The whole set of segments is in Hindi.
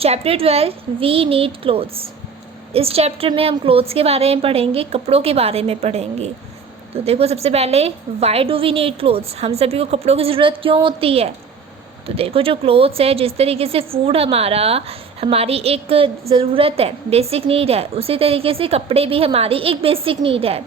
Chapter 12 we need clothes. इस चैप्टर में हम क्लोथ्स के बारे में पढ़ेंगे, कपड़ों के बारे में पढ़ेंगे। तो देखो सबसे पहले why do we need clothes, हम सभी को कपड़ों की ज़रूरत क्यों होती है। तो देखो जो क्लोथ्स है, जिस तरीके से फूड हमारी एक ज़रूरत है, बेसिक नीड है, उसी तरीके से कपड़े भी हमारी एक बेसिक नीड है।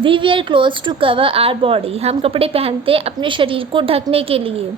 We wear clothes to cover our body, हम कपड़े पहनते हैं अपने शरीर को ढकने के लिए।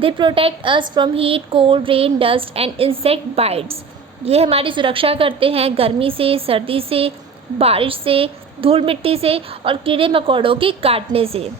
They protect us from heat, cold, rain, dust and insect bytes, ये हमारी सुरक्षा करते हैं गर्मी से, सर्दी से, बारिश से, धूल मिट्टी से और कीड़े मकोड़ों के काटने से।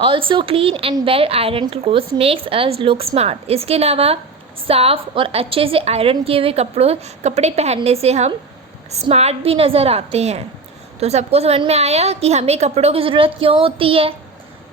Also clean and well iron clothes makes us look smart, इसके अलावा साफ़ और अच्छे से आयरन किए हुए कपड़े पहनने से हम स्मार्ट भी नज़र आते हैं। तो सबको समझ में आया कि हमें कपड़ों की ज़रूरत क्यों होती है।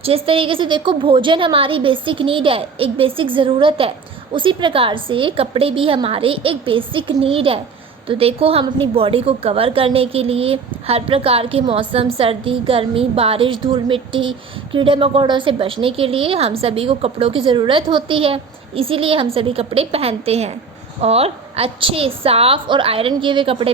जिस तरीके से देखो भोजन हमारी बेसिक नीड है, एक बेसिक ज़रूरत है, उसी प्रकार से कपड़े भी हमारे एक बेसिक नीड है। तो देखो हम अपनी बॉडी को कवर करने के लिए हर प्रकार के मौसम, सर्दी, गर्मी, बारिश, धूल मिट्टी, कीड़े मकोड़ों से बचने के लिए हम सभी को कपड़ों की ज़रूरत होती है। इसीलिए हम सभी कपड़े पहनते हैं और अच्छे, साफ़ और आयरन किए हुए कपड़े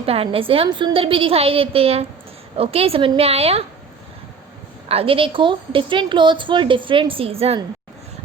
पहनने से हम सुंदर भी दिखाई देते हैं। ओके, समझ में आया। आगे देखो different clothes for different season,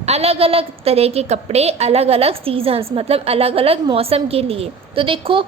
अलग अलग तरह के कपड़े अलग अलग सीजन्स, मतलब अलग अलग मौसम के लिए। तो देखो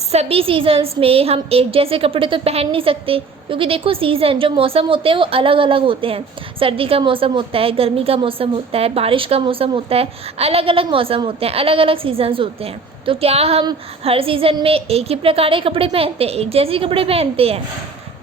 सभी सीजन्स में हम एक जैसे कपड़े तो पहन नहीं सकते, क्योंकि देखो सीज़न जो मौसम होते हैं वो अलग अलग होते हैं। सर्दी का मौसम होता है, गर्मी का मौसम होता है, बारिश का मौसम होता है, अलग अलग मौसम होते हैं, अलग अलग सीजन्स होते हैं। तो क्या हम हर सीज़न में एक ही प्रकार के कपड़े पहनते हैं, एक जैसे कपड़े पहनते हैं?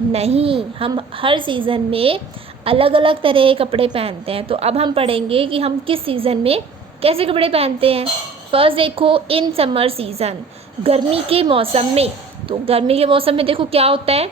नहीं, हम हर सीज़न में अलग अलग तरह के कपड़े पहनते हैं। तो अब हम पढ़ेंगे कि हम किस सीज़न में कैसे कपड़े पहनते हैं। फर्स्ट देखो इन समर सीज़न, गर्मी के मौसम में। तो गर्मी के मौसम में देखो क्या होता है,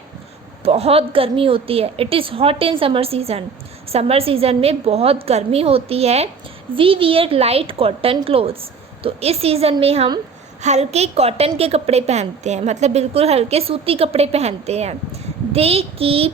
बहुत गर्मी होती है। It is hot in summer season, summer season में बहुत गर्मी होती है। We wear light cotton clothes, तो इस सीज़न में हम हल्के कॉटन के कपड़े पहनते हैं, मतलब बिल्कुल हल्के सूती कपड़े पहनते हैं। दे कीप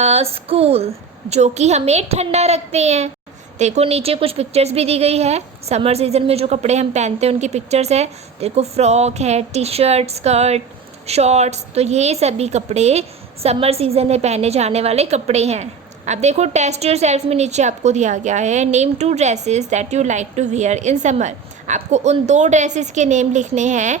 स्कूल, जो कि हमें ठंडा रखते हैं। देखो नीचे कुछ पिक्चर्स भी दी गई है, समर सीज़न में जो कपड़े हम पहनते हैं उनकी पिक्चर्स है। देखो फ्रॉक है, टी शर्ट, स्कर्ट, शॉर्ट्स, तो ये सभी कपड़े समर सीज़न में पहने जाने वाले कपड़े हैं। अब देखो टेस्ट योर सेल्फ में नीचे आपको दिया गया है, name 2 dresses that you like to wear in summer. आपको उन 2 ड्रेसेस के नेम लिखने हैं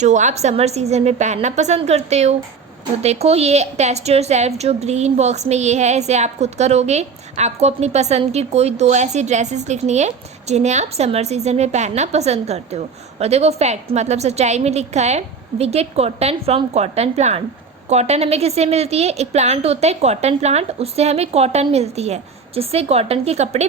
जो आप समर सीज़न में पहनना पसंद करते हो। तो देखो ये टेस्ट योर सेल्फ जो ग्रीन बॉक्स में ये है, इसे आप खुद करोगे। आपको अपनी पसंद की कोई 2 ऐसी ड्रेसेस लिखनी है जिन्हें आप समर सीज़न में पहनना पसंद करते हो। और देखो फैक्ट, मतलब सच्चाई में लिखा है, we get cotton from cotton plant. Cotton हमें किससे मिलती है, एक प्लांट होता है कॉटन प्लांट, उससे हमें कॉटन मिलती है, जिससे कॉटन के कपड़े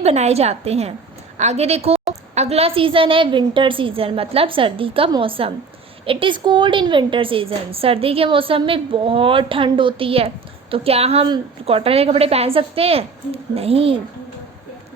बनाए जाते हैं। आगे देखो अगला सीज़न है विंटर सीज़न, मतलब सर्दी का मौसम। It is cold in winter season, सर्दी के मौसम में बहुत ठंड होती है। तो क्या हम कॉटन के कपड़े पहन सकते हैं? नहीं।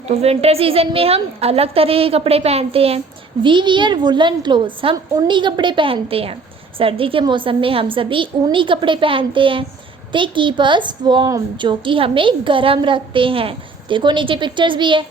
तो विंटर सीज़न में हम अलग तरह के कपड़े पहनते हैं। वी वियर वुलन क्लोथ्स, हम ऊनी कपड़े पहनते हैं। सर्दी के मौसम में हम सभी ऊनी कपड़े पहनते हैं। दे कीप अस वार्म, जो कि हमें गर्म रखते हैं। देखो नीचे पिक्चर्स भी है,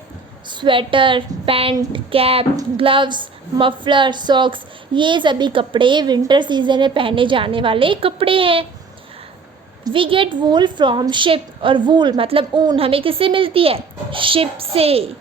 sweater, pant, cap, gloves, muffler, socks, ये सभी कपड़े विंटर सीज़न में पहने जाने वाले कपड़े हैं। We get wool from sheep, और वूल मतलब ऊन हमें किससे मिलती है, शिप से।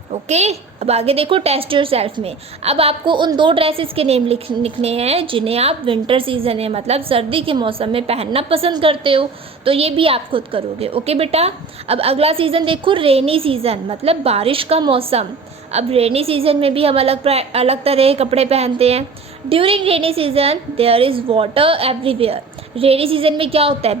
ओके, अब आगे देखो टेस्ट योर सेल्फ में। अब आपको उन 2 ड्रेसेस के नेम लिखने हैं जिन्हें आप विंटर सीज़न है, मतलब सर्दी के मौसम में पहनना पसंद करते हो। तो ये भी आप खुद करोगे। ओके बेटा। अब अगला सीज़न देखो रेनी सीज़न, मतलब बारिश का मौसम। अब रेनी सीज़न में भी हम अलग तरह के कपड़े पहनते हैं। During rainy season there is water everywhere, rainy season में क्या होता है,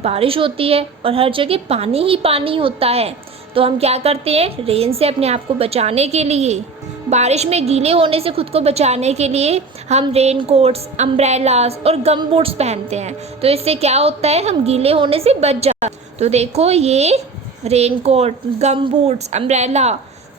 बारिश होती है और हर जगह पानी ही पानी होता है। तो हम क्या करते हैं, रेन से अपने आप को बचाने के लिए, बारिश में गीले होने से खुद को बचाने के लिए हम रेन कोट्स, अम्ब्रेलास और गम बूट्स पहनते हैं। तो इससे क्या होता है, हम गीले होने से बच जाते। तो देखो ये रेन कोट, गम बूट्स, अम्ब्रेला,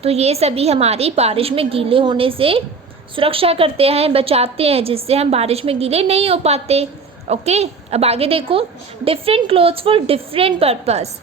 तो ये सभी हमारी बारिश में गीले होने से सुरक्षा करते हैं, बचाते हैं, जिससे हम बारिश में गीले नहीं हो पाते। ओके, अब आगे देखो different clothes for different purpose,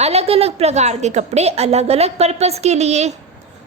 अलग अलग प्रकार के कपड़े अलग अलग पर्पस के लिए।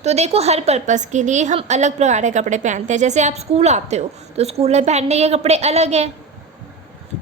तो देखो हर पर्पस के लिए हम अलग प्रकार के कपड़े पहनते हैं। जैसे आप स्कूल आते हो तो स्कूल में पहनने के कपड़े अलग हैं।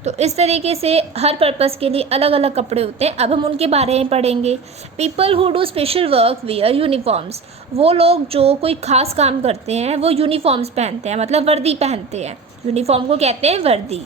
तो इस तरीके से हर पर्पस के लिए अलग अलग कपड़े होते हैं। अब हम उनके बारे में पढ़ेंगे। People who do special work wear uniforms. वो लोग जो कोई ख़ास काम करते हैं वो यूनिफॉर्म्स पहनते हैं, मतलब वर्दी पहनते हैं। यूनिफॉर्म को कहते हैं वर्दी।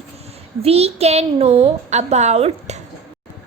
We can know about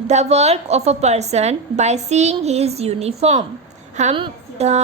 the work of a person by seeing his uniform. हम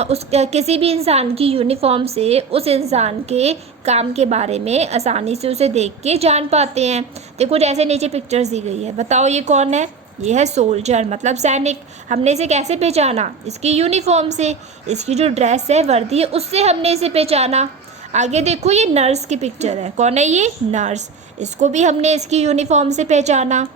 उस किसी भी इंसान की यूनिफॉर्म से उस इंसान के काम के बारे में आसानी से उसे देख के जान पाते हैं। देखो जैसे नीचे पिक्चर्स दी गई है, बताओ ये कौन है? ये है सोल्जर, मतलब सैनिक। हमने इसे कैसे पहचाना? इसकी यूनिफॉर्म से। इसकी जो ड्रेस है, वर्दी है, उससे हमने इसे पहचाना। आगे देखो ये नर्स की पिक्चर है। कौन है ये? नर्स। इसको भी हमने इसकी यूनिफॉर्म से पहचाना।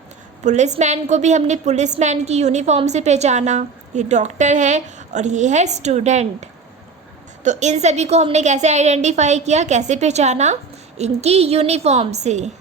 पुलिसमैन को भी हमने पुलिसमैन की यूनिफॉर्म से पहचाना। ये डॉक्टर है और ये है स्टूडेंट। तो इन सभी को हमने कैसे आइडेंटिफाई किया, कैसे पहचाना? इनकी यूनिफॉर्म से।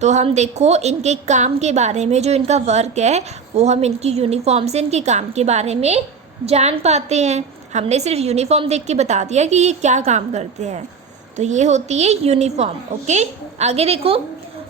तो हम देखो इनके काम के बारे में, जो इनका वर्क है वो हम इनकी यूनिफॉर्म से इनके काम के बारे में जान पाते हैं। हमने सिर्फ यूनिफॉर्म देख के बता दिया कि ये क्या काम करते हैं। तो ये होती है यूनिफॉर्म। ओके, आगे देखो।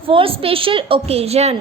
फॉर स्पेशल ओकेजन,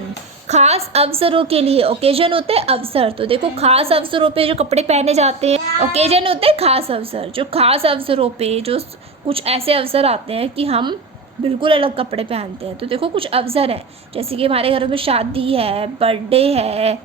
खास अवसरों के लिए। ओकेजन होते हैं अवसर। तो देखो खास अवसरों पे जो कपड़े पहने जाते हैं, ओकेजन होते हैं खास अवसर। जो खास अवसरों पे जो कुछ ऐसे अवसर आते हैं कि हम बिल्कुल अलग कपड़े पहनते हैं। तो देखो कुछ अवसर हैं, जैसे कि हमारे घरों में शादी है, बर्थडे है,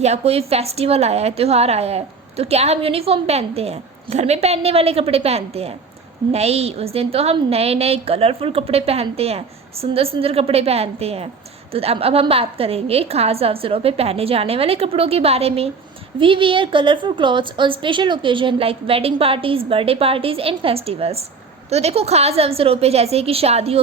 या कोई फेस्टिवल आया है, त्यौहार आया है, तो क्या हम यूनिफॉर्म पहनते हैं? घर में पहनने वाले कपड़े पहनते हैं? नहीं, उस दिन तो हम नए नए कलरफुल कपड़े पहनते हैं, सुंदर सुंदर कपड़े पहनते हैं। तो अब हम बात करेंगे खास अवसरों पे पहने जाने वाले कपड़ों के बारे में। We wear colourful clothes on special occasion like wedding parties, birthday parties and festivals. तो देखो खास अवसरों पे जैसे कि शादियों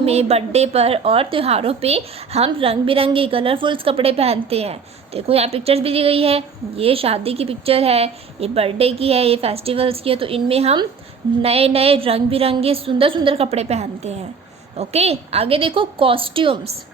में, बर्थडे पर और त्योहारों पे हम रंग बिरंगे कलरफुल्स कपड़े पहनते हैं। देखो यहाँ पिक्चर्स भी दी गई है। ये शादी की पिक्चर है, ये बर्थडे की है, ये फेस्टिवल्स की है। तो इनमें हम नए नए रंग बिरंगे सुंदर सुंदर कपड़े पहनते हैं। ओके, आगे देखो कॉस्ट्यूम्स।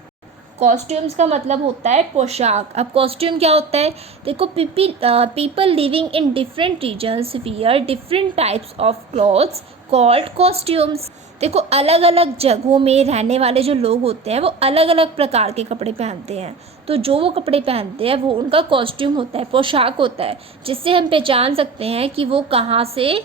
कॉस्ट्यूम्स का मतलब होता है पोशाक। अब कॉस्ट्यूम क्या होता है? देखो people living in different regions wear different types of clothes called costumes. देखो अलग अलग जगहों में रहने वाले जो लोग होते हैं वो अलग अलग प्रकार के कपड़े पहनते हैं। तो जो वो कपड़े पहनते हैं वो उनका कॉस्ट्यूम होता है, पोशाक होता है, जिससे हम पहचान सकते हैं कि वो कहाँ से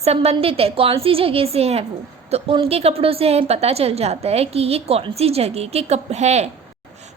संबंधित है, कौन सी जगह से हैं वो। तो उनके कपड़ों से हमें पता चल जाता है कि ये कौन सी जगह के है।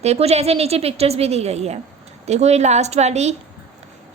देखो जैसे नीचे पिक्चर्स भी दी गई है। देखो ये लास्ट वाली,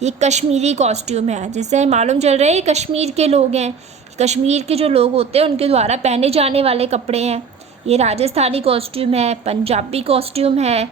ये कश्मीरी कॉस्ट्यूम है, जिससे मालूम चल रहा है ये कश्मीर के लोग हैं। कश्मीर के जो लोग होते हैं उनके द्वारा पहने जाने वाले कपड़े हैं। ये राजस्थानी कॉस्ट्यूम है, पंजाबी कॉस्ट्यूम है,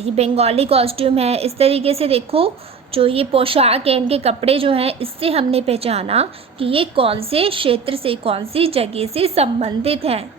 ये बंगाली कॉस्ट्यूम है। इस तरीके से देखो जो ये पोशाक है, इनके कपड़े जो हैं, इससे हमने पहचाना कि ये कौन से क्षेत्र से, कौन सी जगह से संबंधित हैं।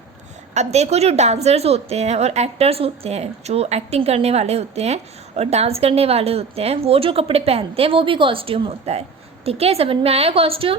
अब देखो जो डांसर्स होते हैं और एक्टर्स होते हैं, जो एक्टिंग करने वाले होते हैं और डांस करने वाले होते हैं, वो जो कपड़े पहनते हैं वो भी कॉस्ट्यूम होता है। ठीक है, समझ में आया कॉस्ट्यूम?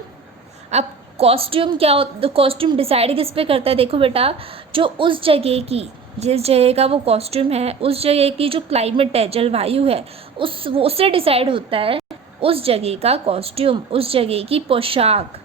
अब कॉस्ट्यूम क्या होता है? कॉस्ट्यूम डिसाइड किस पे करता है? देखो बेटा, जो उस जगह की, जिस जगह का वो कॉस्ट्यूम है, उस जगह की जो क्लाइमेट है, जलवायु है, उससे डिसाइड होता है उस जगह का कॉस्ट्यूम, उस जगह की पोशाक।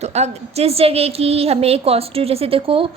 तो अब जिस जगह की हमें कॉस्ट्यूम, जैसे देखो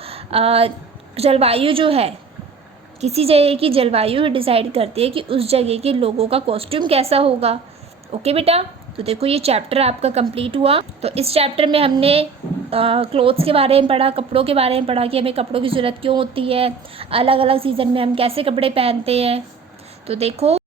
जलवायु जो है, किसी जगह की जलवायु डिसाइड करती है कि उस जगह के लोगों का कॉस्ट्यूम कैसा होगा। ओके बेटा, तो देखो ये चैप्टर आपका कंप्लीट हुआ। तो इस चैप्टर में हमने क्लोथ्स के बारे में पढ़ा, कपड़ों के बारे में पढ़ा कि हमें कपड़ों की ज़रूरत क्यों होती है, अलग अलग सीज़न में हम कैसे कपड़े पहनते हैं। तो देखो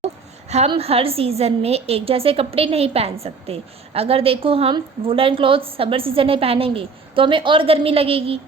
हम हर सीज़न में एक जैसे कपड़े नहीं पहन सकते। अगर देखो हम वुलन क्लॉथ्स समर सीज़न में पहनेंगे तो हमें और गर्मी लगेगी,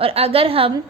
और अगर हम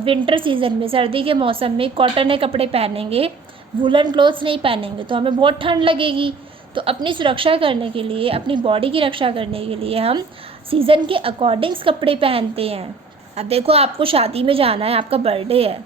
विंटर सीज़न में, सर्दी के मौसम में कॉटन के कपड़े पहनेंगे, वुलन क्लॉथ्स नहीं पहनेंगे तो हमें बहुत ठंड लगेगी। तो अपनी सुरक्षा करने के लिए, अपनी बॉडी की रक्षा करने के लिए हम सीज़न के अकॉर्डिंग्स कपड़े पहनते हैं। अब देखो आपको शादी में जाना है, आपका बर्थडे है,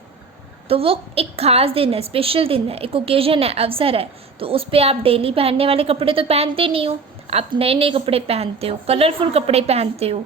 तो वो एक ख़ास दिन है, स्पेशल दिन है, एक ओकेजन है, अवसर है। तो उस पर आप डेली पहनने वाले कपड़े तो पहनते नहीं हो, आप नए नए कपड़े पहनते हो, कलरफुल कपड़े पहनते हो।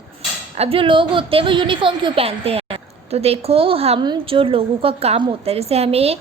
अब जो लोग होते हैं वो यूनिफॉर्म क्यों पहनते हैं? तो देखो हम जो लोगों का काम होता है, जैसे हमें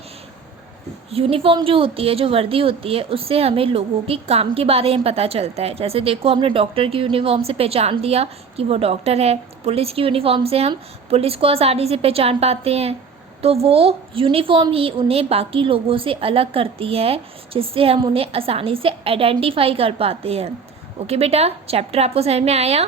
यूनिफॉर्म जो होती है, जो वर्दी होती है, उससे हमें लोगों की काम के बारे में पता चलता है। जैसे देखो, हमने डॉक्टर की यूनिफॉर्म से पहचान दिया कि वो डॉक्टर है। पुलिस की यूनिफॉर्म से हम पुलिस को आसानी से पहचान पाते हैं। तो वो यूनिफॉर्म ही उन्हें बाकी लोगों से अलग करती है, जिससे हम उन्हें आसानी से आइडेंटिफाई कर पाते हैं। ओके बेटा, चैप्टर आपको समझ में आया?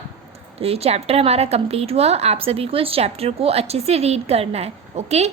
तो ये चैप्टर हमारा कंप्लीट हुआ। आप सभी को इस चैप्टर को अच्छे से रीड करना है। ओके,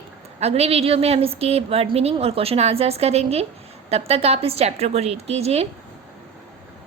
अगले वीडियो में हम इसके वर्ड मीनिंग और क्वेश्चन आंसर्स करेंगे। तब तक आप इस चैप्टर को रीड कीजिए।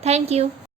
Thank you.